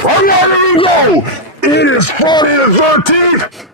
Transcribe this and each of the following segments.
Here we go! It is Friday the 13th!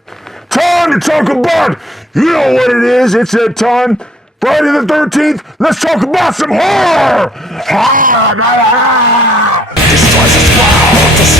Time to talk about, you know what it is, it's that time. Friday the 13th, let's talk about some horror! Destroys this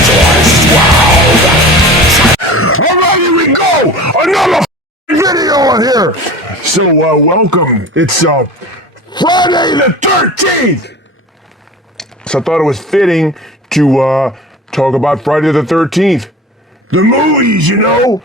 world! Alright, here we go! Another video on here! So, welcome. It's, Friday the 13th! So I thought it was fitting to, talk about Friday the 13th. The movies, you know?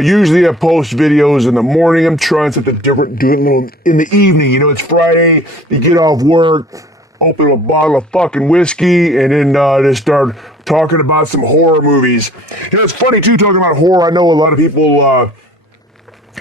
Usually I post videos in the morning. I'm trying something different, do it in the evening. You know, it's Friday, you get off work, open a bottle of fucking whiskey, and then just start talking about some horror movies. You know, it's funny too, talking about horror. I know a lot of people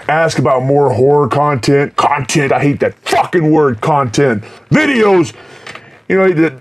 ask about more horror content. Content, I hate that fucking word, content. Videos, you know,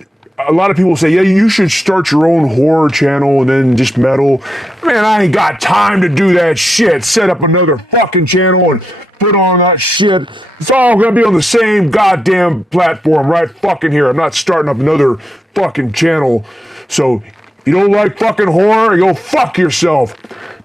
a lot of people say, yeah, you should start your own horror channel and then just metal. Man, I ain't got time to do that shit. Set up another fucking channel and put on that shit. It's all gonna be on the same goddamn platform right fucking here. I'm not starting up another fucking channel. So, you don't like fucking horror, go fuck yourself.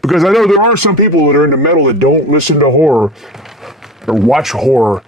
Because I know there are some people that are into metal that don't listen to horror or watch horror.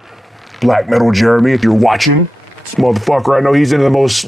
Black Metal Jeremy, if you're watching. This motherfucker, I know he's into the most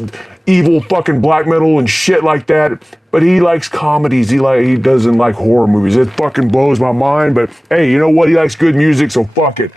evil fucking black metal and shit like that, but he likes comedies. He doesn't like horror movies. It fucking blows my mind, but hey, you know what? He likes good music, so fuck it.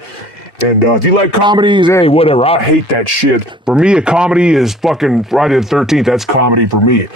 And if you like comedies, hey, whatever. I hate that shit. For me, a comedy is fucking Friday the 13th. That's comedy for me.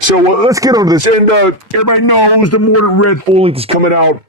So let's get on to this. And everybody knows the Mordant Rhed full length is coming out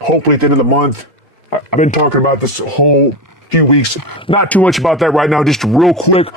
hopefully at the end of the month. I've been talking about this whole few weeks. Not too much about that right now. Just real quick,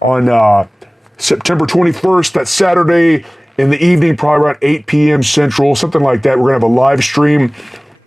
on September 21st, that Saturday in the evening, probably around 8 p.m. Central, something like that, we're going to have a live stream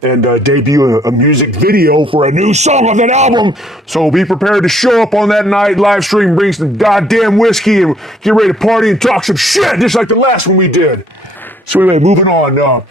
and debut a music video for a new song on that album. So be prepared to show up on that night, live stream, bring some goddamn whiskey, and get ready to party and talk some shit, just like the last one we did. So anyway, moving on.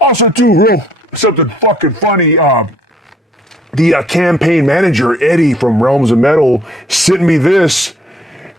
Also, too, something fucking funny. The campaign manager, Eddie from Realms of Metal, sent me this.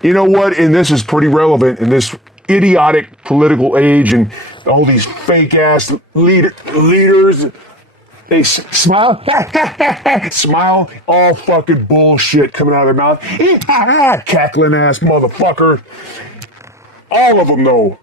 You know what? And this is pretty relevant in this idiotic political age and all these fake-ass leaders. They smile, smile, all fucking bullshit coming out of their mouth. Cackling-ass motherfucker. All of them, though.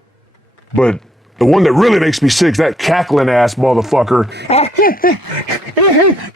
But the one that really makes me sick is that cackling-ass motherfucker.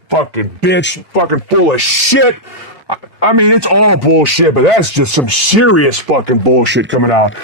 Fucking bitch, fucking full of shit. I mean, it's all bullshit, but that's just some serious fucking bullshit coming out.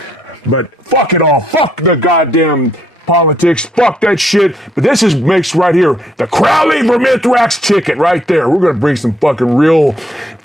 But fuck it all. Fuck the goddamn politics. Fuck that shit. But this makes right here the Crowley from Anthrax ticket right there. We're going to bring some fucking real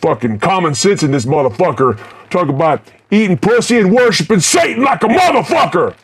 fucking common sense in this motherfucker. Talk about eating pussy and worshiping Satan like a motherfucker.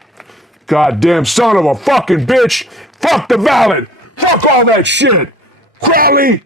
Goddamn son of a fucking bitch. Fuck the ballot. Fuck all that shit. Crowley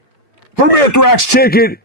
from Anthrax ticket.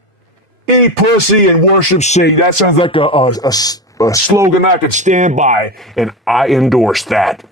Eat pussy and worship Satan. That sounds like a slogan I could stand by, and I endorse that.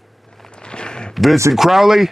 Vincent Crowley,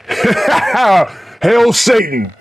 hail Satan.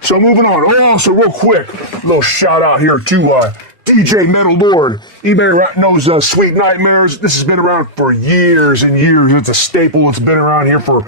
So moving on. Oh, so real quick, a little shout out here to DJ Metal Lord. Anybody knows Sweet Nightmares? This has been around for years and years. It's a staple. It's been around here for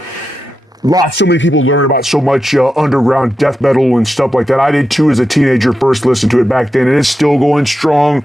lots. So many people learn about so much underground death metal and stuff like that. I did too as a teenager. First listened to it back then, and it's still going strong.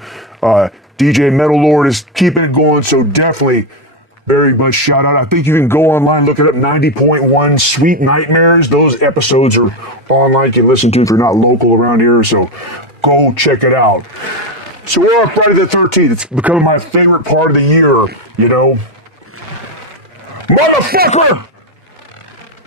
DJ Metal Lord is keeping it going, so definitely very much shout out. I think you can go online, look it up, 90.1 Sweet Nightmares. Those episodes are online. You can listen to if you're not local around here, so go check it out. So we're on Friday the 13th. It's becoming my favorite part of the year, you know. Motherfucker!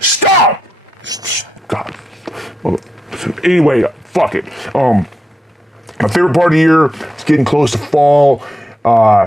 Stop! God. Anyway, fuck it. My favorite part of the year is getting close to fall.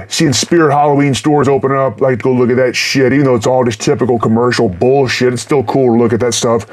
Seeing Spirit Halloween stores open up. I like to go look at that shit. Even though it's all just typical commercial bullshit, it's still cool to look at that stuff.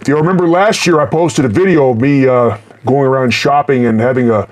If you remember last year, I posted a video of me going around shopping and having a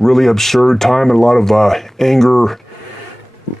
really absurd time and a lot of anger,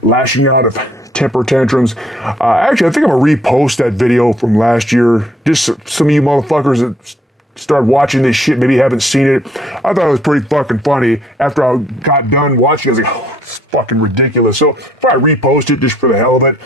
lashing out of temper tantrums. Actually, I think I'm going to repost that video from last year. Just some of you motherfuckers that started watching this shit, maybe you haven't seen it. I thought it was pretty fucking funny. After I got done watching it, I was like, oh, it's fucking ridiculous. So if I repost it just for the hell of it.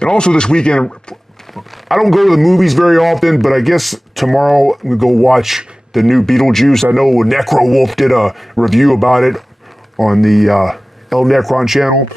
And also this weekend, I don't go to the movies very often, but I guess tomorrow we go watch the new Beetlejuice. I know Necro Wolf did a review about it on the El Necron channel.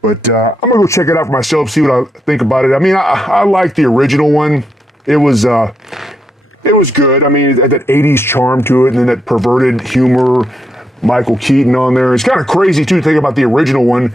But I'm going to go check it out for myself, see what I think about it. I mean, I like the original one. It was good. I mean, that 80s charm to it, and then that perverted humor, Michael Keaton on there. It's kind of crazy, too, to think about the original one.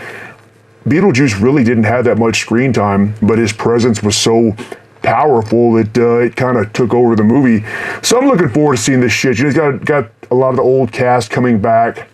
Beetlejuice really didn't have that much screen time, but his presence was so powerful that it kind of took over the movie. So I'm looking forward to seeing this shit. You know, it's got a lot of the old cast coming back,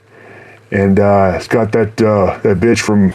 and it's got that bitch from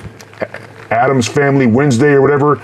Addams Family Wednesday or whatever.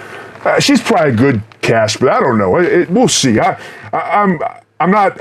She's probably a good cast, but I don't know. We'll see. I'm not.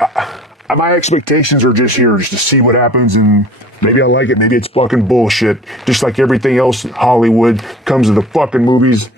My expectations are just here, just to see what happens, and maybe I like it. Maybe it's fucking bullshit. Just like everything else in Hollywood comes to the fucking movies,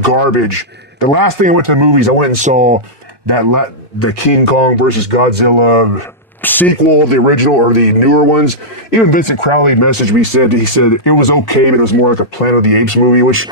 garbage. The last thing I went to the movies, I went and saw the King Kong versus Godzilla sequel, the original or the newer ones. Even Vincent Crowley messaged me, he said it was okay, but it was more like a Planet of the Apes movie, which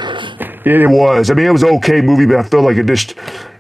it was. I mean, it was an okay movie, but I felt like it just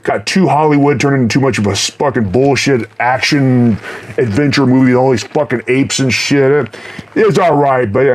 got too Hollywood, turned into too much of a fucking bullshit action adventure movie with all these fucking apes and shit. It was all right, but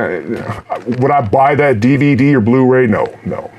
would I buy that DVD or Blu-ray? No.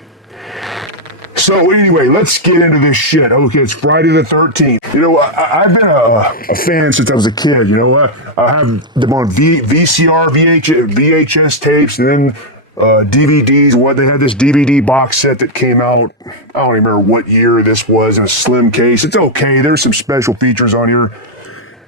So anyway, let's get into this shit. Okay, it's Friday the 13th. You know, I've been a fan since I was a kid. You know, I have them on VCR, VHS tapes, and then DVDs. They had this DVD box set that came out. I don't even remember what year this was, in a slim case. It's okay. There's some special features on here.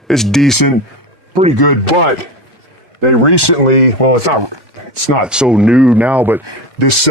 It's decent, pretty good. But they recently, well, it's not so new now, but this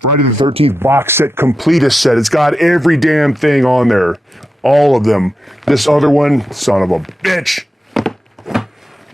Friday the 13th box set, completist set. It's got every damn thing on there. All of them. This other one, son of a bitch.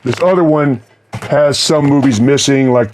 This other one has some movies missing, like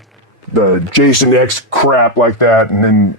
the Jason X crap like that, and then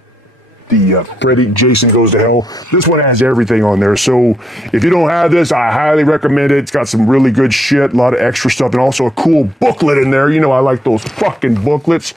the Freddy, Jason Goes to Hell. This one has everything on there. So if you don't have this, I highly recommend it. It's got some really good shit, a lot of extra stuff, and also a cool booklet in there. You know, I like those fucking booklets.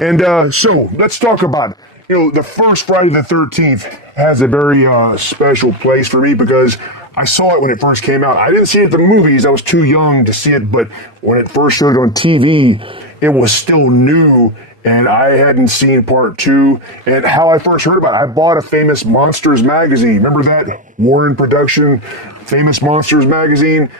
And so let's talk about, you know, the first Friday the 13th has a very special place for me because I saw it when it first came out. I didn't see it at the movies. I was too young to see it, but when it first showed on TV, it was still new, and I hadn't seen part 2. And how I first heard about it, I bought a Famous Monsters magazine. Remember that? Warren Production, Famous Monsters magazine?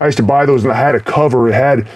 I used to buy those, and I had a cover. It had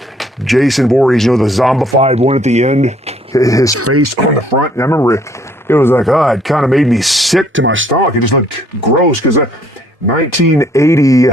Jason Voorhees, you know, the zombified one at the end, his face on the front. And I remember it was like, it kind of made me sick to my stomach. It just looked gross because 1980,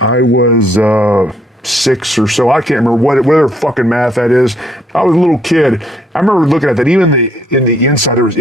I was 6 or so. I can't remember whatever fucking math that is. I was a little kid. I remember looking at that. Even in the inside, there was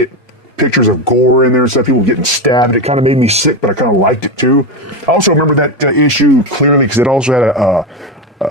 pictures of gore in there and stuff, people getting stabbed. It kind of made me sick, but I kind of liked it too. I also remember that issue clearly because it also had a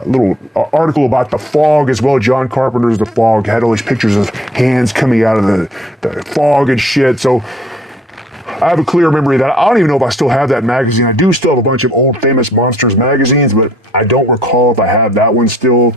little article about The Fog as well. John Carpenter's The Fog had all these pictures of hands coming out of the fog and shit. So I have a clear memory of that. I don't even know if I still have that magazine. I do still have a bunch of old Famous Monsters magazines, but I don't recall if I have that one still.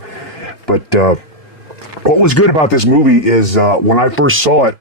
But what was good about this movie is when I first saw it,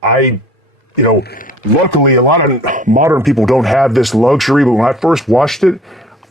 luckily a lot of modern people don't have this luxury, but when I first watched it,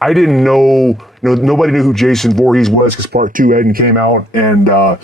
I didn't know, nobody knew who Jason Voorhees was because part 2 hadn't came out, and I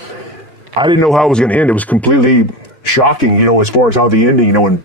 didn't know how it was going to end. It was completely shocking, as far as how the ending, when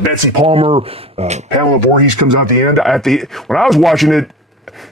Betsy Palmer, Pamela Voorhees comes out the end. When I was watching it,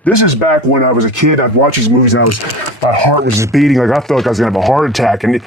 this is back when I was a kid. I'd watch these movies and my heart was just beating like I felt like I was going to have a heart attack, and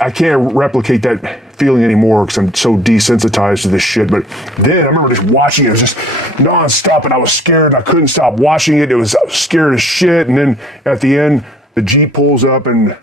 I can't replicate that feeling anymore because I'm so desensitized to this shit. But then I remember just watching it. It was just nonstop, and I was scared. I couldn't stop watching it. I was scared as shit. And then at the end, the Jeep pulls up, and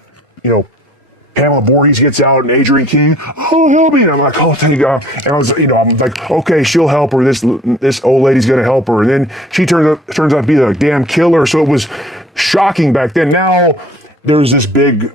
Pamela Voorhees gets out, and Adrian King, oh, help me. And I'm like, oh, thank God. And I was, I'm like, okay, she'll help her. This old lady's going to help her. And then she turns out to be the damn killer. So it was shocking back then. Now there's this big,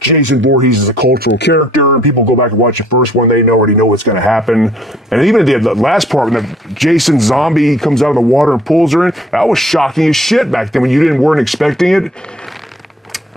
Jason Voorhees is a cultural character, and people go back and watch the first one, they already know what's going to happen. And even the last part, when the Jason zombie comes out of the water and pulls her in, that was shocking as shit back then when you weren't expecting it.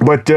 But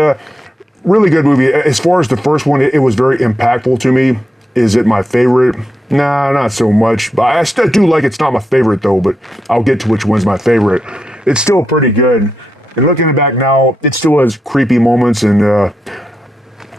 really good movie. As far as the first one, it was very impactful to me. Is it my favorite? Nah, not so much. But I still do like it. It's not my favorite though, but I'll get to which one's my favorite. It's still pretty good. And looking back now, it still has creepy moments and a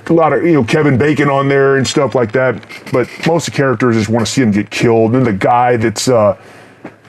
lot of, Kevin Bacon on there and stuff like that. But most of the characters just want to see him get killed. And then the guy that's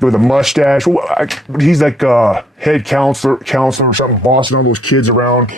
with a mustache, he's like head counselor or something, bossing all those kids around.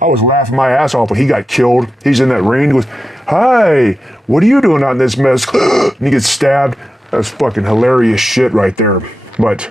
I was laughing my ass off when he got killed. He's in that ring. He goes, "Hi, what are you doing out in this mess?" And he gets stabbed. That's fucking hilarious shit right there. But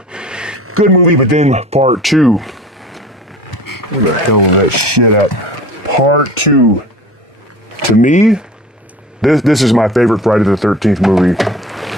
good movie. But then part 2. Where the hell is that shit at? Part 2. To me, this is my favorite Friday the 13th movie.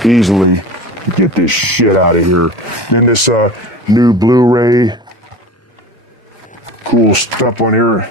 Easily. Get this shit out of here. Then this new Blu-ray. Cool stuff on here.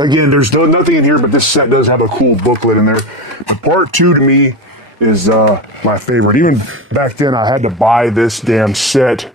Again, there's nothing in here, but this set does have a cool booklet in there. The part 2 to me is my favorite. Even back then, I had to buy this damn set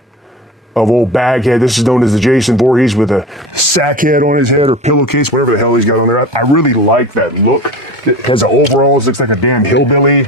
of old Baghead. This is known as the Jason Voorhees with a sack head on his head or pillowcase, whatever the hell he's got on there. I really like that look. It has the overalls, looks like a damn hillbilly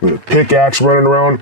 with a pickaxe running around.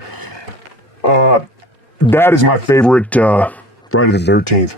That is my favorite Friday the 13th.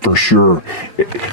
For sure.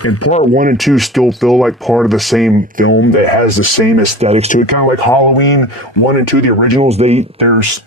And part 1 and 2 still feel like part of the same film that has the same aesthetics to it. Kind of like Halloween 1 and 2, the originals, there's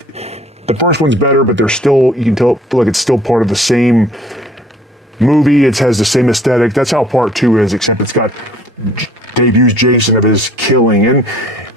the first one's better, but they're still, you can feel like it's still part of the same movie. It has the same aesthetic. That's how part 2 is, except it's got debuts Jason of his killing. And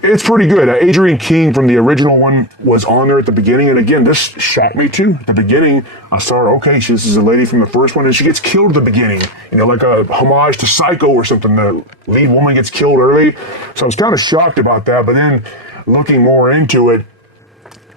it's pretty good. Adrienne King from the original one was on there at the beginning. And again, this shocked me too. At the beginning, I saw her, okay, this is a lady from the first one, and she gets killed at the beginning. Like a homage to Psycho or something. The lead woman gets killed early. So I was kind of shocked about that. But then looking more into it,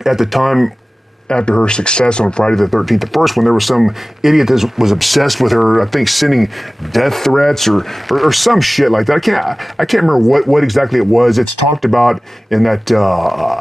at the time, after her success on Friday the 13th, the first one, there was some idiot that was obsessed with her, I think sending death threats or some shit like that. I can't remember what exactly it was. It's talked about in that,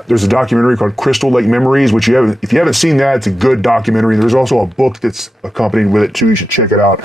there's a documentary called Crystal Lake Memories, which if you haven't seen that, it's a good documentary. There's also a book that's accompanied with it too. You should check it out.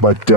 But,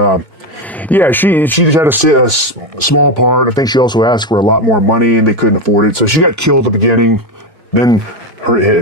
yeah, she just had a small part. I think she also asked for a lot more money and they couldn't afford it. So she got killed at the beginning. Then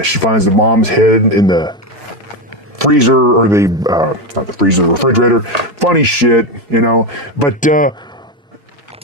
she finds the mom's head in the freezer, or not the freezer, the refrigerator. Funny shit, But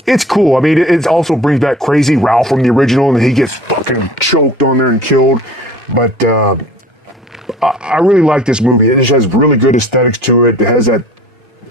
it's cool. I mean, it also brings back Crazy Ralph from the original, and he gets fucking choked on there and killed. But I really like this movie. It just has really good aesthetics to it. It has that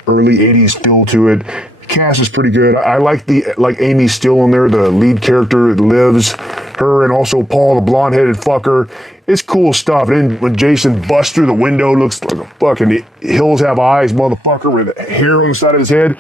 early 80s feel to it. Cast is pretty good. I like Amy Steele on there, the lead character that lives, her, and also Paul, the blonde-headed fucker. It's cool stuff. And then when Jason busts through the window, looks like a fucking hills have eyes motherfucker with hair on the side of his head.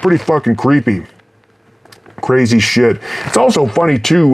Pretty fucking creepy. Crazy shit. It's also funny too,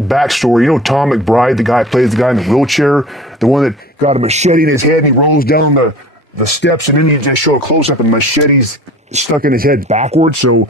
backstory. Tom McBride, the guy plays the guy in the wheelchair, the one that got a machete in his head and he rolls down the steps, and then you just show a close-up and machete's stuck in his head backwards, so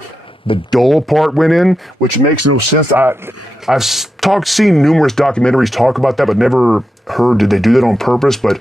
the dull part went in, which makes no sense. I've seen numerous documentaries talk about that, but never heard did they do that on purpose. But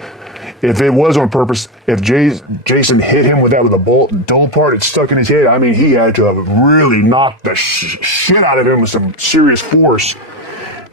if it was on purpose, if Jason hit him with a dull part, it stuck in his head. I mean, he had to have really knocked the shit out of him with some serious force.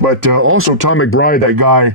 But also Tom McBride, that guy,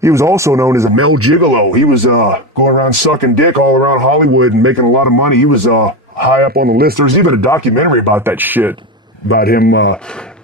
he was also known as a male gigolo. He was going around sucking dick all around Hollywood and making a lot of money. He was high up on the list. There's even a documentary about that shit, about him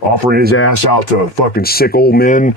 offering his ass out to fucking sick old men.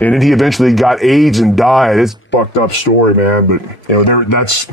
And then he eventually got AIDS and died. It's a fucked up story, man. But, that's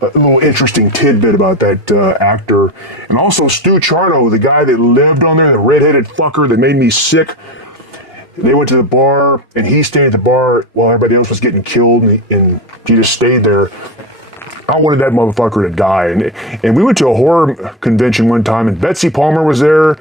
a little interesting tidbit about that actor. And also Stu Charno, the guy that lived on there, the redheaded fucker that made me sick. They went to the bar, and he stayed at the bar while everybody else was getting killed, and he just stayed there. I wanted that motherfucker to die. And we went to a horror convention one time, and Betsy Palmer was there,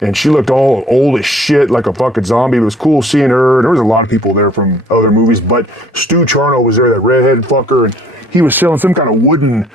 and she looked all old as shit, like a fucking zombie. It was cool seeing her. There was a lot of people there from other movies, but Stu Charno was there, that redheaded fucker, and he was selling some kind of wooden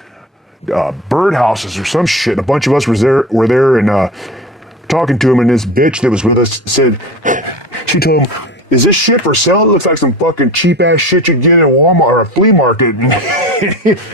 birdhouses or some shit. A bunch of us were there and talking to him, and this bitch that was with us said, she told him, "Is this shit for sale? It looks like some fucking cheap ass shit you get at Walmart or a flea market."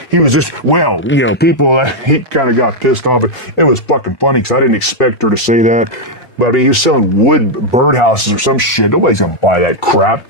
He was just, well, you know, people, he kind of got pissed off. It was fucking funny because I didn't expect her to say that. But I mean, he was selling wood birdhouses or some shit. Nobody's gonna buy that crap.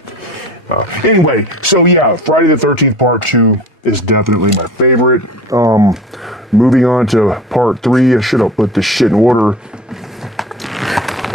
Anyway, so yeah, Friday the 13th Part 2 is definitely my favorite. Moving on to Part 3, I should have put this shit in order.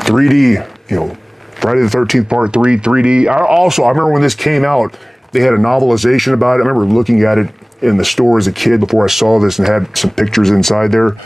3D, you know, Friday the 13th Part 3, 3D. I remember when this came out, they had a novelization about it. I remember looking at it in the store as a kid before I saw this and had some pictures inside there.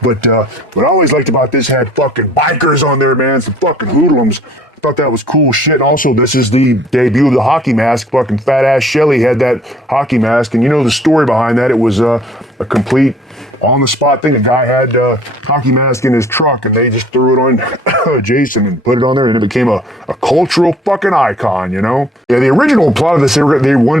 But what I always liked about this had fucking bikers on there, man, some fucking hoodlums. I thought that was cool shit. And also, this is the debut of the hockey mask. Fucking fat ass Shelly had that hockey mask, and you know the story behind that. It was a complete on the spot thing. The guy had a hockey mask in his truck, and they just threw it on Jason and put it on there, and it became a cultural fucking icon, you know? Yeah, the original plot of this, they wanted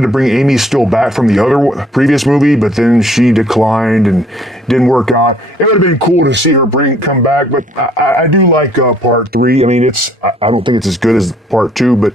to bring Amy Still back from the other previous movie, but then she declined and didn't work out. It would have been cool to see her come back, but I do like Part 3. I mean, I don't think it's as good as Part 2, but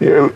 you know,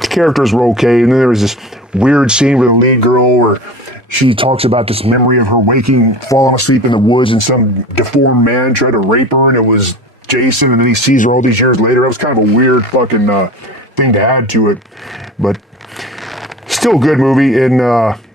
the characters were okay. And then there was this weird scene with the lead girl where she talks about this memory of her falling asleep in the woods, and some deformed man tried to rape her, and it was Jason, and then he sees her all these years later. That was kind of a weird fucking thing to add to it, but still a good movie. And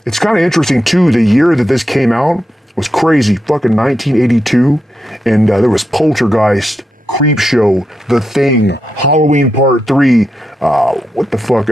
it's kind of interesting too, the year that this came out was crazy, fucking 1982, and there was Poltergeist, Creepshow, The Thing, Halloween Part 3, what the fuck,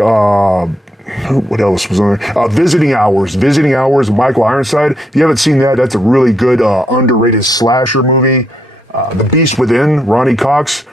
what else was on there? Visiting Hours with Michael Ironside. If you haven't seen that, that's a really good, underrated slasher movie. The Beast Within, Ronnie Cox,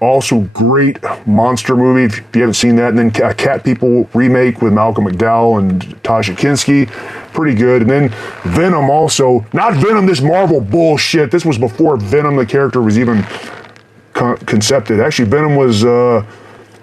also great monster movie if you haven't seen that. And then Cat People remake with Malcolm McDowell and Tasha Kinski, pretty good. And then Venom also, not Venom, this Marvel bullshit. This was before Venom, the character, was even concepted. Actually, Venom was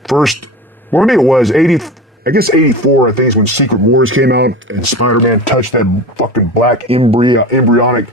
first, well, maybe it was 84, I think, is when Secret Wars came out, and Spider-Man touched that fucking black embryonic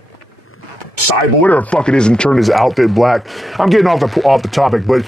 cyborg, whatever the fuck it is, and turned his outfit black. I'm getting off the topic, but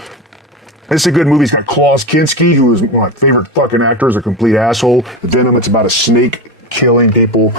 it's a good movie. It's got Klaus Kinski, who is one of my favorite fucking actors, a complete asshole. Venom, it's about a snake killing people.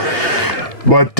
But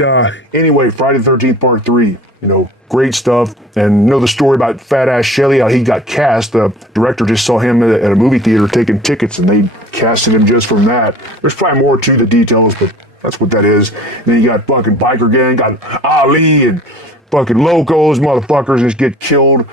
anyway, Friday the 13th Part 3, you know, great stuff. And you know the story about fat ass Shelly, how he got cast. The director just saw him at a movie theater taking tickets, and they casted him just from that. There's probably more to the details, but that's what that is. And then you got fucking biker gang, got Ali and fucking locos, motherfuckers just get killed.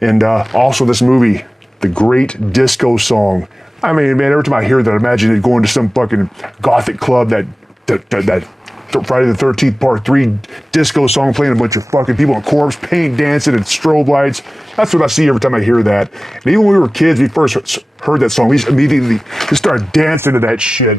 And also this movie, the great disco song. I mean, man, every time I hear that, I imagine it going to some fucking gothic club, that Friday the 13th Part 3 disco song playing, a bunch of fucking people in corpse paint dancing and strobe lights. That's what I see every time I hear that. And even when we were kids, we first heard that song, we immediately just started dancing to that shit.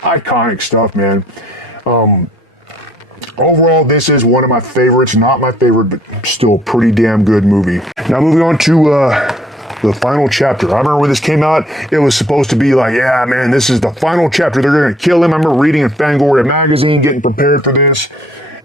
Iconic stuff, man. Overall, this is one of my favorites. Not my favorite, but still a pretty damn good movie. Now moving on to the final chapter. I remember when this came out, it was supposed to be like, yeah, man, this is the final chapter. They're going to kill him. I remember reading in Fangoria magazine, getting prepared for this.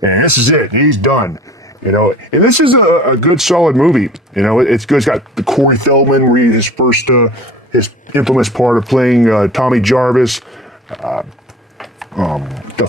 And this is it. He's done. You know, and this is a good, solid movie. You know, it's good. It's got the Corey Feldman, where his first, his infamous part of playing Tommy Jarvis. The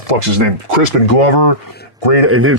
fuck's his name? Crispin Glover. Great. And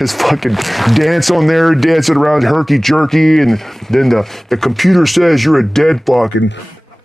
his fucking dance on there, dancing around herky jerky, and then the computer says you're a dead fuck. And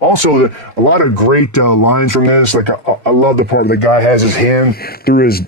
also a lot of great lines from this. Like I love the part where the guy has his hand through his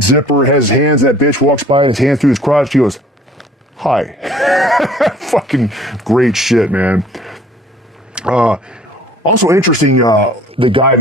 zipper, has his hands, that bitch walks by and his hand through his crotch. He goes, "Hi." Fucking great shit, man. Also interesting, the guy,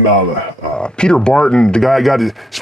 Peter Barton, the guy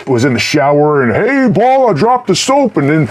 was in the shower and, "Hey, Paul, I dropped the soap." And then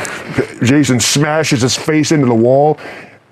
Jason smashes his face into the wall.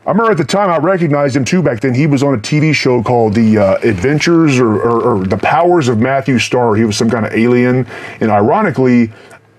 I remember at the time I recognized him too back then. He was on a TV show called The Adventures or The Powers of Matthew Starr. He was some kind of alien. And ironically,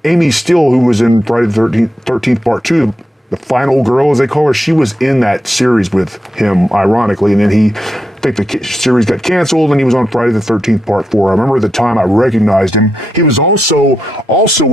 Amy Steele, who was in Friday the 13th Part 2, the final girl, as they call her, she was in that series with him, ironically, and then I think the series got canceled, and he was on Friday the 13th Part 4. I remember at the time I recognized him. He was also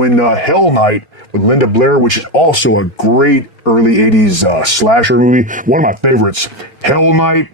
in Hell Night with Linda Blair, which is also a great early 80s slasher movie. One of my favorites. Hell Night,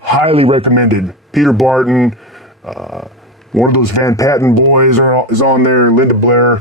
highly recommended. Peter Barton, one of those Van Patten boys is on there, Linda Blair.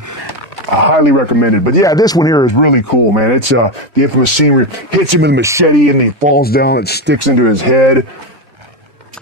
Highly recommended. But yeah, this one here is really cool, man. It's the infamous scene where he hits him with a machete and he falls down, it sticks into his head.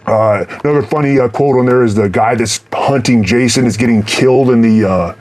Another funny quote on there is the guy that's hunting Jason is getting killed in the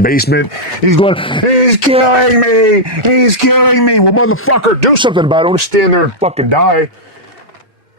basement. He's going, he's killing me! He's killing me! Well, motherfucker, do something about it. Don't stand there and fucking die.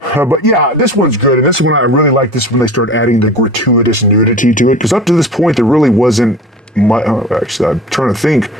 But yeah, this one's good. And this one, I really like this when they start adding the gratuitous nudity to it. Because up to this point, there really wasn't much. Actually, I'm trying to think.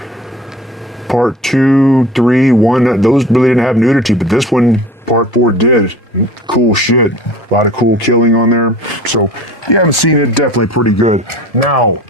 Part 2, 3, 1, those really didn't have nudity. But this one, Part 4 did. Cool shit. A lot of cool killing on there. So, if you haven't seen it, definitely pretty good. Now,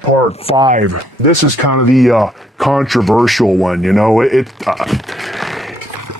Part 5. This is kind of the controversial one, you know.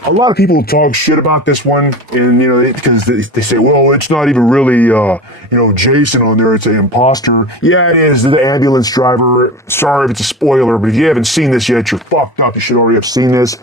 A lot of people talk shit about this one, and, you know, because they say, well, it's not even really, you know, Jason on there. It's an imposter. Yeah, it is. The ambulance driver. Sorry if it's a spoiler, but if you haven't seen this yet, you're fucked up. You should already have seen this.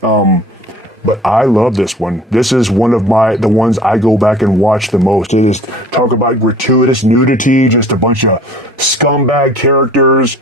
But I love this one. This is one of the ones I go back and watch the most. It is talk about gratuitous nudity, just a bunch of scumbag characters.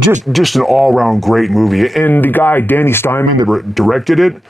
Just an all-around great movie. And the guy, Danny Steinman, that directed it,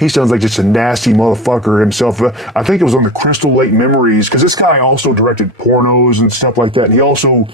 he sounds like just a nasty motherfucker himself. I think it was on the Crystal Lake Memories, because this guy also directed pornos and stuff like that. And he also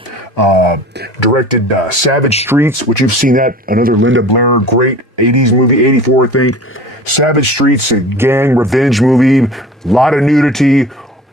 directed Savage Streets, which you've seen that, another Linda Blair, great 80s movie, 84, I think. Savage Streets, a gang revenge movie, a lot of nudity.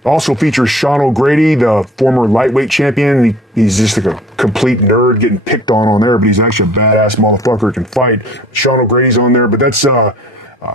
Also features Sean O'Grady, the former lightweight champion. He's just like a complete nerd getting picked on there, but he's actually a badass motherfucker who can fight. Sean O'Grady's on there, but that's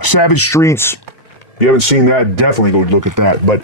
Savage Streets. If you haven't seen that, definitely go look at that. But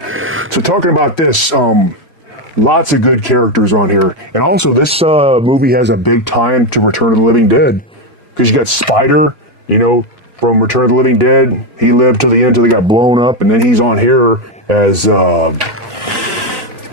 so talking about this, lots of good characters on here. And also this movie has a big tie-in to Return of the Living Dead, because you got Spider, you know, from Return of the Living Dead. He lived to the end till he got blown up, and then he's on here as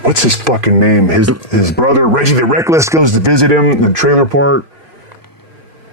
what's his fucking name? His brother Reggie the Reckless goes to visit him in the trailer park.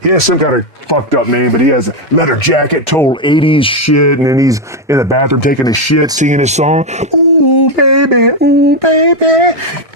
He has some kind of fucked up name, but he has a leather jacket, total 80s shit, and then he's in the bathroom taking a shit, singing his song. Ooh baby.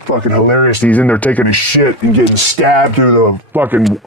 Fucking hilarious. He's in there taking a shit and getting stabbed through the fucking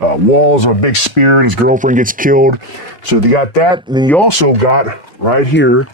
walls of a big spear, and his girlfriend gets killed. So you got that, and then you also got right here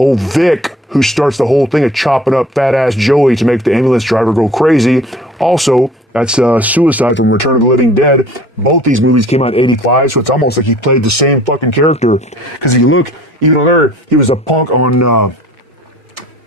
old Vic, who starts the whole thing of chopping up fat ass Joey to make the ambulance driver go crazy. Also, that's Suicide from Return of the Living Dead. Both these movies came out in 85, so it's almost like he played the same fucking character. Because if you look, even on there, he was a punk on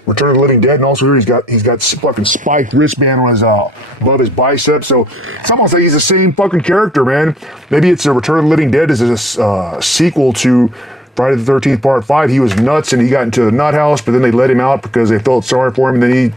Return of the Living Dead, and also here he's got fucking spiked wristband on his above his bicep. So it's almost like he's the same fucking character, man. Maybe it's a Return of the Living Dead is a sequel to Friday the 13th Part 5. He was nuts and he got into the nut house, but then they let him out because they felt sorry for him, and then he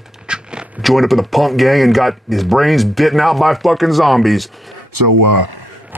joined up in the punk gang and got his brains bitten out by fucking zombies. So,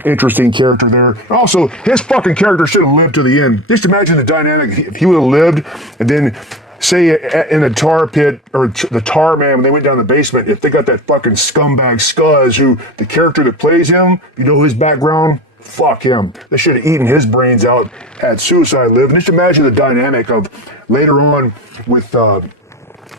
interesting character there. Also, his fucking character should have lived to the end. Just imagine the dynamic. If he would have lived, and then, say, in the tar pit, or the tar man, when they went down the basement, if they got that fucking scumbag Scuzz, who, the character that plays him, you know his background? Fuck him. They should have eaten his brains out had Suicide lived. And just imagine the dynamic of later on with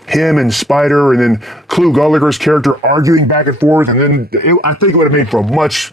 him and Spider, and then Clu Gallagher's character arguing back and forth, and then I think it would have made for it's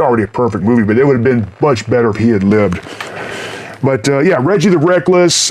already a perfect movie, but it would have been much better if he had lived. But yeah, Reggie the Reckless,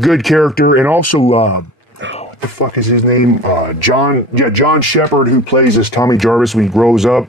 good character, and also what the fuck is his name? John Shepard, who plays as Tommy Jarvis when he grows up.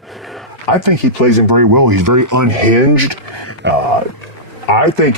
I think he plays him very well. He's very unhinged. I think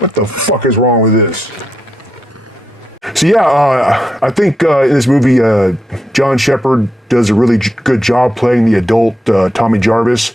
what the fuck is wrong with this? So yeah, I think in this movie, John Shepard does a really good job playing the adult Tommy Jarvis.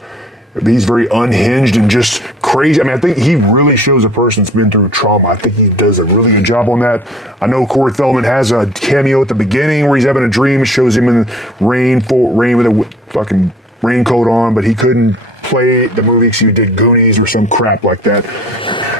He's very unhinged and just crazy. I think he really shows a person that's been through trauma. I think he does a really good job on that. I know Corey Feldman has a cameo at the beginning where he's having a dream. It shows him in rain with a fucking raincoat on, but he couldn't play the movie because he did Goonies or some crap like that.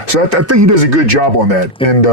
So I think he does a good job on that. And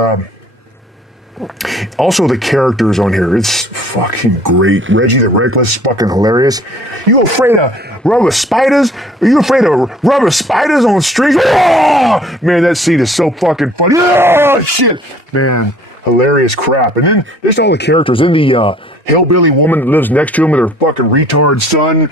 also the characters on here, it's fucking great. Reggie the Reckless is fucking hilarious. You afraid of rubber spiders? Are you afraid of rubber spiders on the streets? Oh! Man, that scene is so fucking funny. Oh, shit. Man, hilarious crap. And then there's all the characters. In the hillbilly woman that lives next to him with her fucking retard son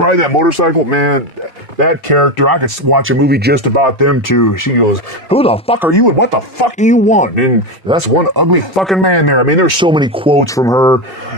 riding that motorcycle. Man, that character, I could watch a movie just about them too. She goes, who the fuck are you and what the fuck do you want? And that's one ugly fucking man there. I mean, there's so many quotes from her.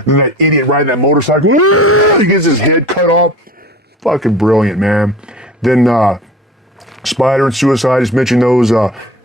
And that idiot riding that motorcycle, he gets his head cut off. Fucking brilliant, man. Then Spider and Suicide, just mentioned those.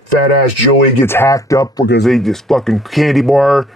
Fat ass Joey gets hacked up because they this fucking candy bar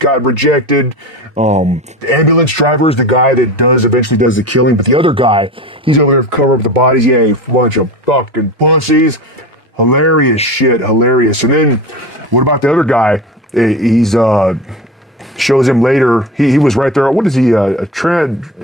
got rejected. The ambulance driver is the guy that eventually does the killing, but the other guy, he's over there to cover up the bodies. Yeah, a bunch of fucking pussies. Hilarious shit, hilarious. And then, what about the other guy? He's shows him later. He was right there. What is he?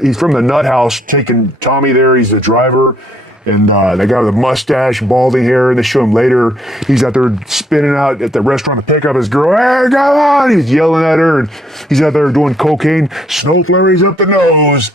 He's from the Nut House, taking Tommy there. He's the driver. And that guy with the mustache, balding hair, and they show him later. He's out there spinning out at the restaurant to pick up his girl. Hey, come on! He's yelling at her, and he's out there doing cocaine. Snow flurries up the nose.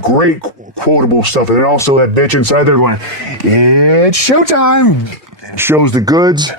Great quotable stuff. And then also that bitch inside there going, it's showtime. Shows the goods.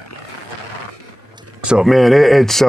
So, man, it's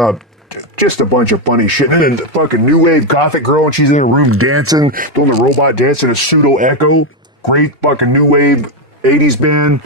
just a bunch of funny shit. And then the fucking new wave gothic girl, and she's in a room dancing, doing the robot dance in a pseudo echo. Great fucking new wave 80s band.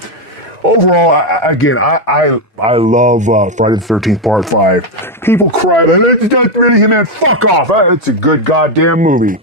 Overall, I love Friday the 13th Part 5. People cry, it's not really him, man. Fuck off. It's a good goddamn movie.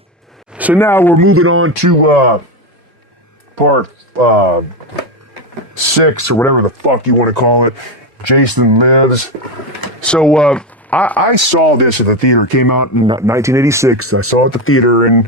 So now we're moving on to Part 6 or whatever the fuck you want to call it. Jason Lives. So I saw this at the theater. It came out in 1986. I saw it at the theater, and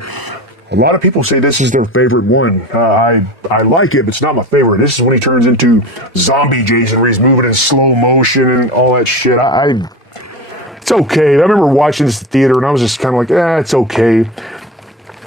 a lot of people say this is their favorite one. I like it, but it's not my favorite. This is when he turns into zombie Jason, where he's moving in slow motion and all that shit. It's okay. I remember watching this at the theater, and I was just kind of like, it's okay.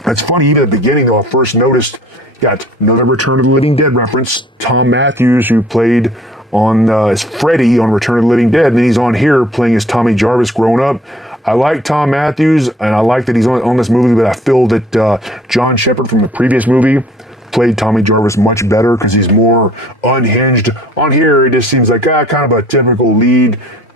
It's funny, even at the beginning, though, I first noticed, got another Return of the Living Dead reference. Tom Matthews, who played on as Freddy on Return of the Living Dead, and then he's on here playing as Tommy Jarvis grown up. I like Tom Matthews, and I like that he's on this movie, but I feel that John Shepherd from the previous movie played Tommy Jarvis much better because he's more unhinged. On here, it just seems like kind of a typical lead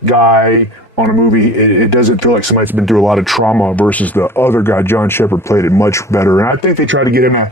guy on a movie. It doesn't feel like somebody's been through a lot of trauma versus the other guy, John Shepherd, played it much better. And I think they tried to get him to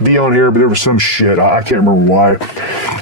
be on here, but there was some shit. I can't remember why.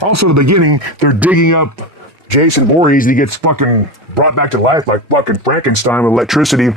Also, at the beginning, they're digging up Jason Voorhees, and he gets fucking brought back to life like fucking Frankenstein with electricity.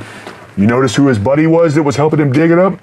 You notice who his buddy was that was helping him dig it up?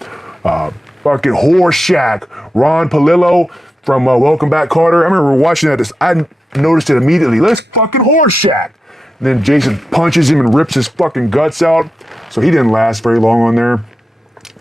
Fucking Horseshack. Ron Palillo from Welcome Back, Kotter. I remember watching that. I noticed it immediately. Let's fucking Horseshack. And then Jason punches him and rips his fucking guts out. So he didn't last very long on there.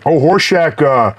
Oh, Horseshack,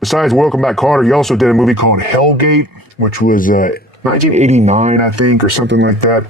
besides Welcome Back, Kotter, he also did a movie called Hellgate, which was 1989, I think, or something like that.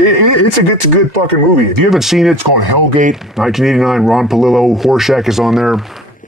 It's a good fucking movie. If you haven't seen it, it's called Hellgate, 1989. Ron Palillo, Horseshack is on there.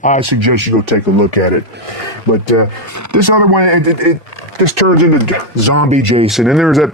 I suggest you go take a look at it. But this other one, this turns into zombie Jason, and there's a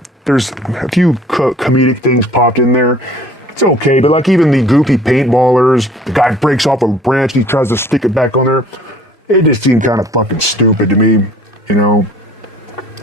few comedic things popped in there. It's okay, but like even the goofy paintballers, the guy breaks off a branch and he tries to stick it back on there. It just seemed kind of fucking stupid to me, you know.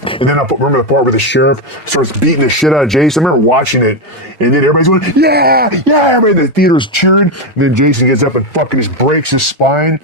And then I remember the part where the sheriff starts beating the shit out of Jason. I remember watching it, and then everybody's going, yeah, everybody in the theater's cheering. And then Jason gets up and fucking just breaks his spine.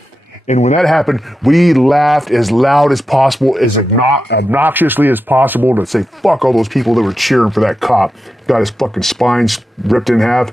And when that happened, we laughed as loud as possible, as obnoxiously as possible to say, fuck all those people that were cheering for that cop. Got his fucking spine ripped in half.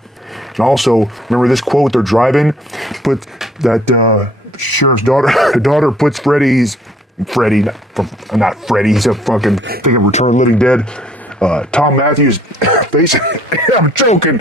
And also, remember this quote, they're driving, but that sheriff's daughter puts Freddy, not Freddy, he's a fucking thing of Return of the Living Dead. Tom Matthews face, I'm joking,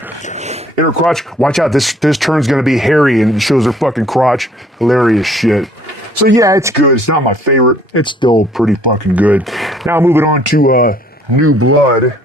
in her crotch. Watch out, this turn's gonna be hairy, and it shows her fucking crotch. Hilarious shit. So yeah, it's good. It's not my favorite. It's still pretty fucking good. Now moving on to New Blood.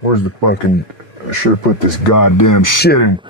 Where's the fucking, I should have put this goddamn shit in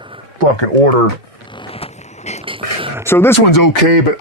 fucking order. So this one's okay, but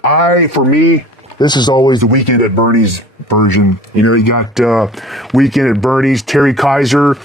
for me, This is always the Weekend at Bernie's version. You know, you got Weekend at Bernie's, Terry Kaiser.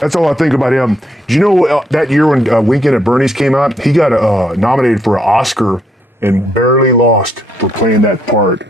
That's all I think about him. Did you know that year when Weekend at Bernie's came out, he got nominated for an Oscar and barely lost for playing that part.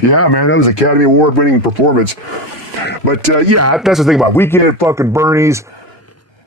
Yeah, man, that was an Academy Award winning performance. But yeah, that's the thing about Weekend at fucking Bernie's.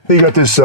You got this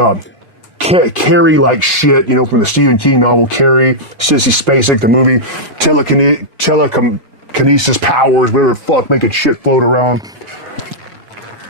Carrie like shit, you know, from the Stephen King novel Carrie, Sissy Spacek, the movie, telekinesis powers, whatever the fuck, making shit float around.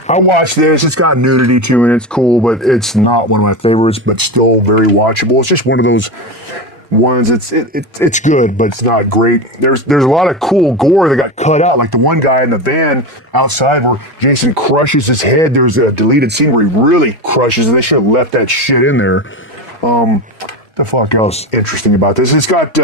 I watched this. It's got nudity too, and it's cool, but it's not one of my favorites, but still very watchable. It's just one of those ones. It's good, but it's not great. There's a lot of cool gore that got cut out, like the one guy in the van outside where Jason crushes his head. There's a deleted scene where he really crushes it. They should have left that shit in there. The fuck else interesting about this? It's got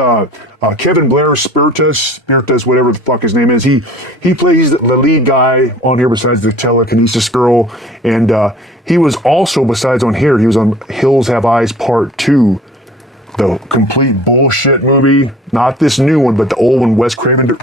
Kevin Blair, Spiritus, whatever the fuck his name is. He plays the lead guy on here besides the telekinesis girl, and he was also, besides on here, he was on Hills Have Eyes Part 2, the complete bullshit movie. Not this new one, but the old one Wes Craven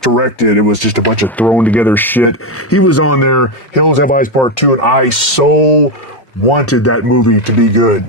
directed. It was just a bunch of thrown together shit. He was on there, Hills Have Eyes Part 2, and I so wanted that movie to be good.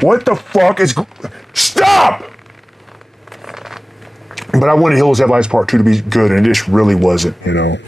What the fuck is... Stop! But I wanted Hills Have Eyes Part 2 to be good, and it just really wasn't, you know.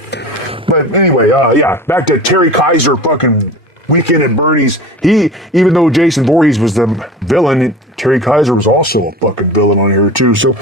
But anyway, yeah, back to Terry Kaiser, fucking Weekend at Bernie's. Even though Jason Voorhees was the villain, Terry Kaiser was also a fucking villain on here too. So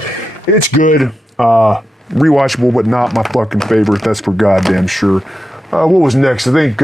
it's good. Rewatchable, but not my fucking favorite. That's for goddamn sure. What was next? I think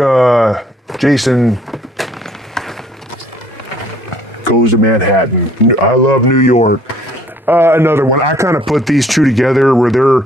Jason Goes to Manhattan. I Love New York. Another one. I kind of put these two together where they're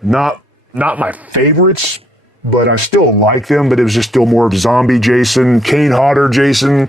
not my favorites, but I still like them. But it was just still more of zombie Jason, Kane Hodder Jason,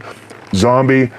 zombie.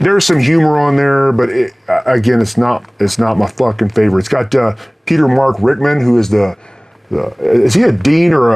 There's some humor on there, but again, it's not my fucking favorite. It's got Peter Mark Rickman, who is is he a dean or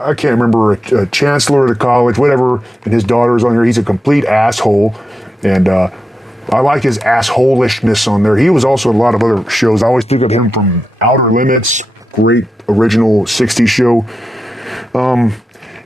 I can't remember, a chancellor of the college, whatever, and his daughter's on here. He's a complete asshole, and I like his assholishness on there. He was also in a lot of other shows. I always think of him from Outer Limits, great original 60s show.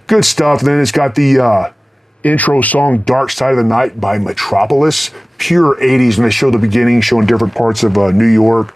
Good stuff. Then it's got the intro song Dark Side of the Night by Metropolis. Pure 80s, and they show the beginning, showing different parts of New York.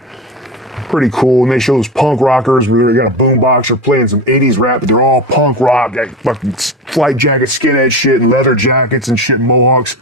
Pretty cool. And they show those punk rockers where they got a boombox, they're playing some 80s rap, but they're all punk rock, that fucking flight jacket, skinhead shit, and leather jackets and shit, and mohawks.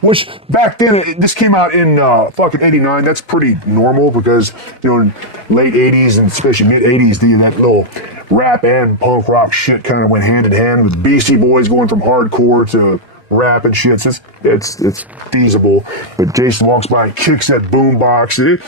Which back then, this came out in fucking 89. That's pretty normal because, you know, in late 80s and especially mid 80s, that little rap and punk rock shit kind of went hand in hand with Beastie Boys going from hardcore to rap and shit. So it's feasible. But Jason walks by and kicks that boombox.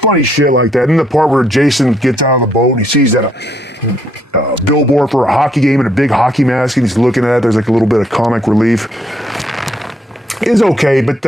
Funny shit like that. And the part where Jason gets out of the boat and he sees that a billboard for a hockey game and a big hockey mask, and he's looking at it. There's like a little bit of comic relief. It's okay, but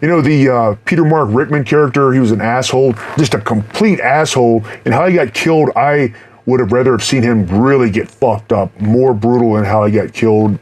you know, the Peter Mark Rickman character, he was an asshole, just a complete asshole. And how he got killed, I would have rather have seen him really get fucked up, more brutal than how he got killed.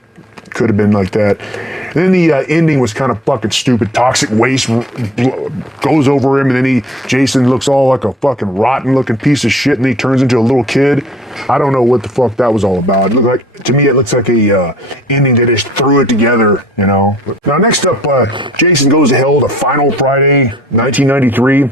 Could have been like that. And then the ending was kind of fucking stupid. Toxic waste goes over him, and then Jason looks all like a fucking rotten looking piece of shit, and he turns into a little kid. I don't know what the fuck that was all about. To me, it looks like a ending they just threw it together, you know. Now, next up, Jason Goes to Hell, the final Friday, 1993.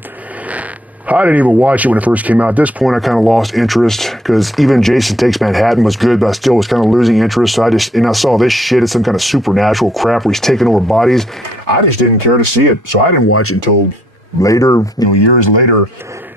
I didn't even watch it when it first came out. At this point, I kind of lost interest because even Jason Takes Manhattan was good, but I still was kind of losing interest. So I saw this shit as some kind of supernatural crap where he's taking over bodies. I just didn't care to see it, so I didn't watch it until later, you know, years later.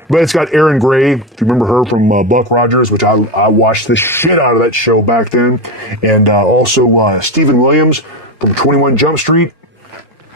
But it's got Erin Gray, if you remember her from Buck Rogers, which I watched the shit out of that show back then, and also Stephen Williams from 21 Jump Street.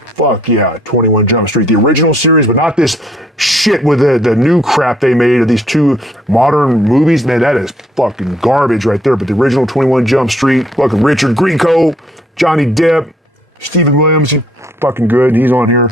Fuck yeah, 21 Jump Street, the original series, but not this shit with the new crap they made of these two modern movies. Man, that is fucking garbage right there. But the original 21 Jump Street, fucking Richard Grieco, Johnny Depp, Stephen Williams, fucking good. He's on here.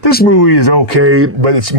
This movie is okay, but it's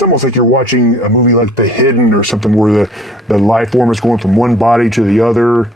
almost like you're watching a movie like The Hidden or something where the life form is going from one body to the other.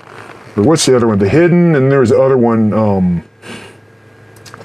Or what's the other one? The Hidden, and there's the other one,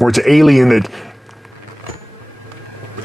where it's an alien that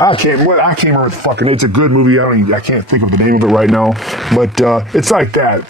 I can't remember the fucking. It's a good movie. I can't think of the name of it right now, but it's like that.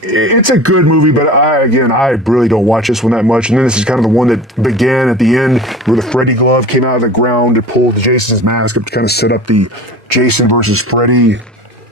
It's a good movie, but I really don't watch this one that much. And then this is kind of the one that began at the end where the Freddy glove came out of the ground to pull Jason's mask up to kind of set up the Jason versus Freddy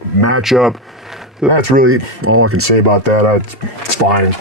matchup. That's really all I can say about that. It's fine.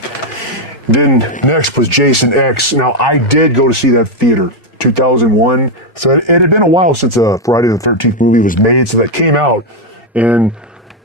Then next was Jason X. Now, I did go to see that theater, 2001. So it had been a while since a Friday the 13th movie was made, so that came out. And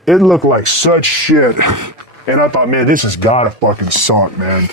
it looked like such shit. And I thought, man, this has gotta fucking suck, man.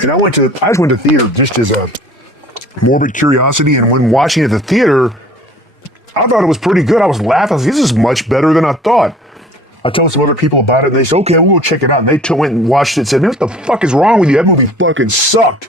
And I just went to theater just as a morbid curiosity. And when watching it at the theater, I thought it was pretty good. I was laughing. I was like, this is much better than I thought. I told some other people about it, and they said, okay, we'll check it out. And they went and watched it and said, man, what the fuck is wrong with you? That movie fucking sucked.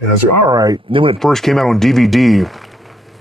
And I was like, all right. And then when it first came out on DVD,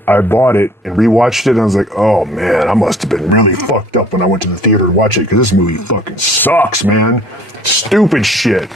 I bought it and rewatched it, and I was like, oh, man, I must have been really fucked up when I went to the theater to watch it, because this movie fucking sucks, man. Stupid shit.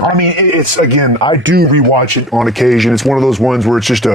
I mean, again, I do rewatch it on occasion. It's one of those ones where it's just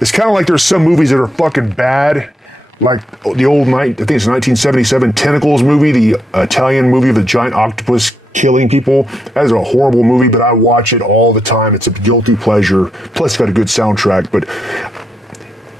it's kind of like there's some movies that are fucking bad, like the old I think it's 1977 Tentacles movie, the Italian movie of the giant octopus killing people. That is a horrible movie, but I watch it all the time. It's a guilty pleasure. Plus, it's got a good soundtrack. But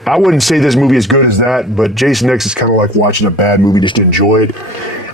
I wouldn't say this movie is good as that, but Jason X is kind of like watching a bad movie just to enjoy it.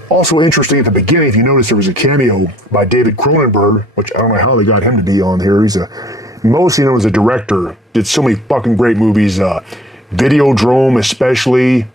Also interesting at the beginning, if you notice, there was a cameo by David Cronenberg, which I don't know how they got him to be on here. He's mostly known as a director. Did so many fucking great movies. Videodrome especially.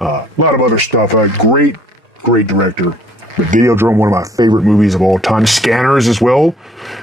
A lot of other stuff. Great director. But Videodrome, one of my favorite movies of all time. Scanners as well,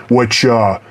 which, that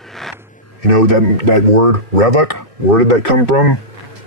word, revoc, where did that come from?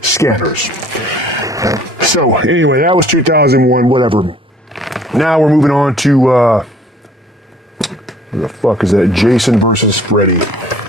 Scanners. So, anyway, that was 2001, whatever. Now we're moving on to, what the fuck is that? Jason versus Freddy.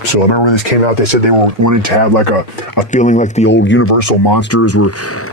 So I remember when this came out, they said they were wanting to have like a feeling like the old Universal monsters were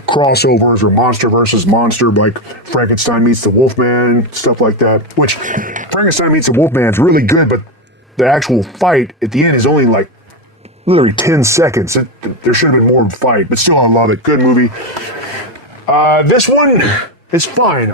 crossovers or monster versus monster, like Frankenstein meets the Wolfman, stuff like that. Which Frankenstein meets the Wolfman is really good, but the actual fight at the end is only like literally 10 seconds. There should have been more fight, but still I love it. Good movie. This one is fine.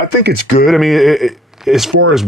I think it's good. I mean, as far as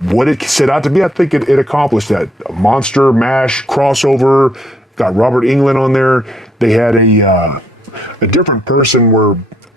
what it set out to be, I think it accomplished that. A monster mash crossover, got Robert Englund on there. They had a different person where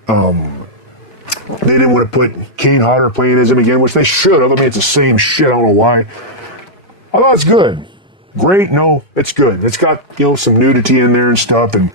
they didn't want to put Kane Hodder playing as him again, which they should have. I mean, it's the same shit. I don't know why. I thought it's good. Great? No, it's good. It's got, some nudity in there and stuff, and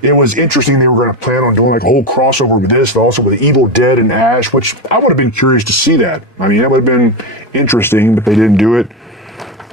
it was interesting they were going to plan on doing like a whole crossover with this, but also with Evil Dead and Ash, which I would have been curious to see that. I mean, that would have been interesting, but they didn't do it.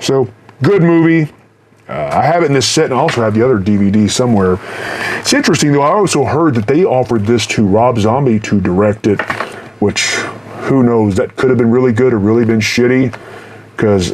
So, good movie. I have it in this set, and I also have the other DVD somewhere. It's interesting, though. I also heard that they offered this to Rob Zombie to direct it, which, who knows, that could have been really good or really been shitty, because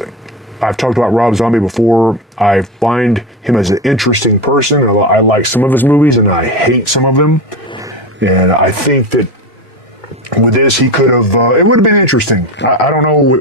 I've talked about Rob Zombie before. I find him as an interesting person. I like some of his movies, and I hate some of them. And I think that with this, he could have, it would have been interesting. I don't know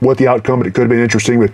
what the outcome, but it could have been interesting. But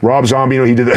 Rob Zombie, he did the,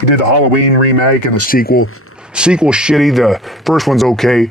he did the Halloween remake and the sequel. Sequel's shitty. The first one's okay.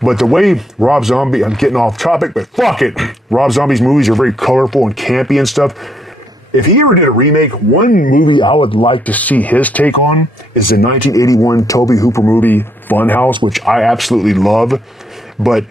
But the way Rob Zombie, I'm getting off topic, but fuck it. Rob Zombie's movies are very colorful and campy and stuff. If he ever did a remake, one movie I would like to see his take on is the 1981 Tobe Hooper movie Funhouse, which I absolutely love. But,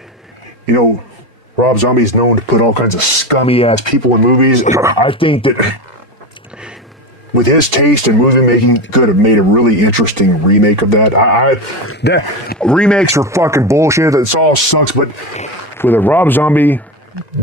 Rob Zombie's known to put all kinds of scummy ass people in movies. I think that with his taste in movie making, could have made a really interesting remake of that. Remakes are fucking bullshit. It all sucks. But with a Rob Zombie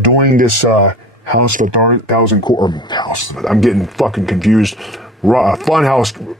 doing this House of a Thousand House, I'm getting fucking confused. Funhouse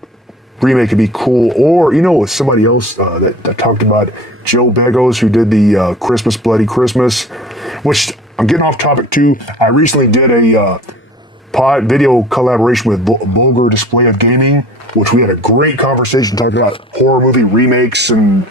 remake could be cool. Or somebody else that talked about, Joe Begos, who did the Christmas Bloody Christmas, which I'm getting off topic too. I recently did a video collaboration with Vulgar Display of Gaming, which we had a great conversation talking about horror movie remakes and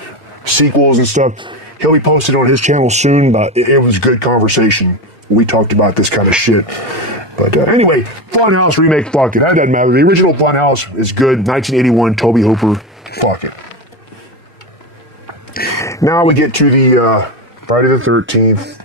sequels and stuff. He'll be posted on his channel soon, but it was good conversation. We talked about this kind of shit. But anyway, Funhouse remake, fuck it. That doesn't matter. The original Funhouse is good. 1981, Tobe Hooper, fuck it. Now we get to the Friday the 13th,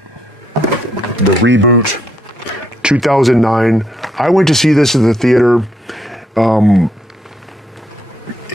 the reboot, 2009. I went to see this in the theater.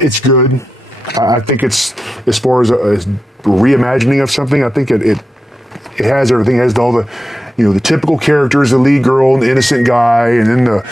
It's good. I think it's, as far as a reimagining of something, I think it has everything. It has all the, the typical characters, the lead girl and the innocent guy, and then the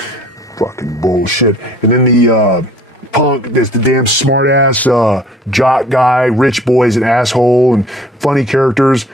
fucking bullshit. And then the punk, there's the damn smart ass jock guy, rich boy's an asshole, and funny characters.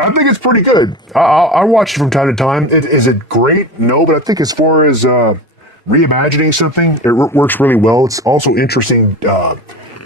I think it's pretty good. I watch it from time to time. Is it great? No, but I think as far as reimagining something, it works really well. It's also interesting.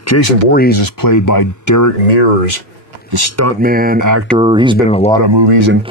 Jason Voorhees is played by Derek Mears, the stuntman, actor. He's been in a lot of movies, and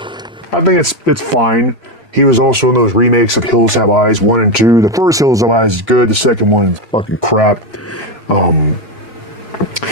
I think it's fine. He was also in those remakes of Hills Have Eyes 1 and 2. The first Hills Have Eyes is good. The second one is fucking crap.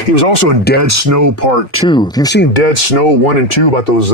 He was also in Dead Snow Part 2. If you've seen Dead Snow 1 and 2 about those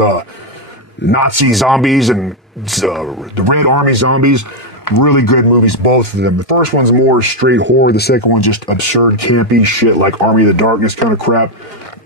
Nazi zombies and the Red Army zombies, really good movies, both of them. The first one's more straight horror. The second one's just absurd, campy shit like Army of the Darkness kind of crap.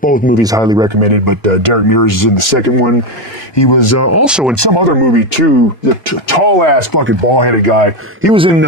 Both movies highly recommended, but Derek Mears is in the second one. He was also in some other movie too. The tall-ass fucking bald-headed guy. He was in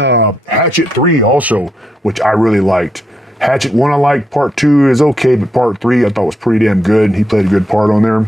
Hatchet 3 also, which I really liked. Hatchet 1 I liked. Part 2 is okay, but Part 3 I thought was pretty damn good. He played a good part on there.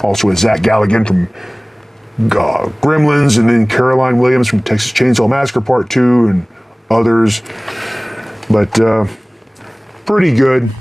Also with Zach Galligan from Gremlins, and then Caroline Williams from Texas Chainsaw Massacre Part 2 and others. But pretty good.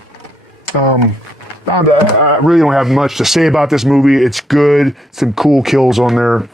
I really don't have much to say about this movie. It's good. Some cool kills on there.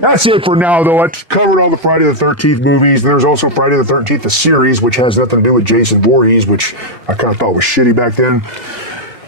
That's it for now, though. I covered all the Friday the 13th movies. There's also Friday the 13th, the series, which has nothing to do with Jason Voorhees, which I kind of thought was shitty back then.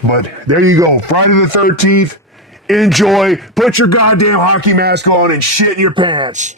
But there you go. Friday the 13th. Enjoy. Put your goddamn hockey mask on and shit in your pants.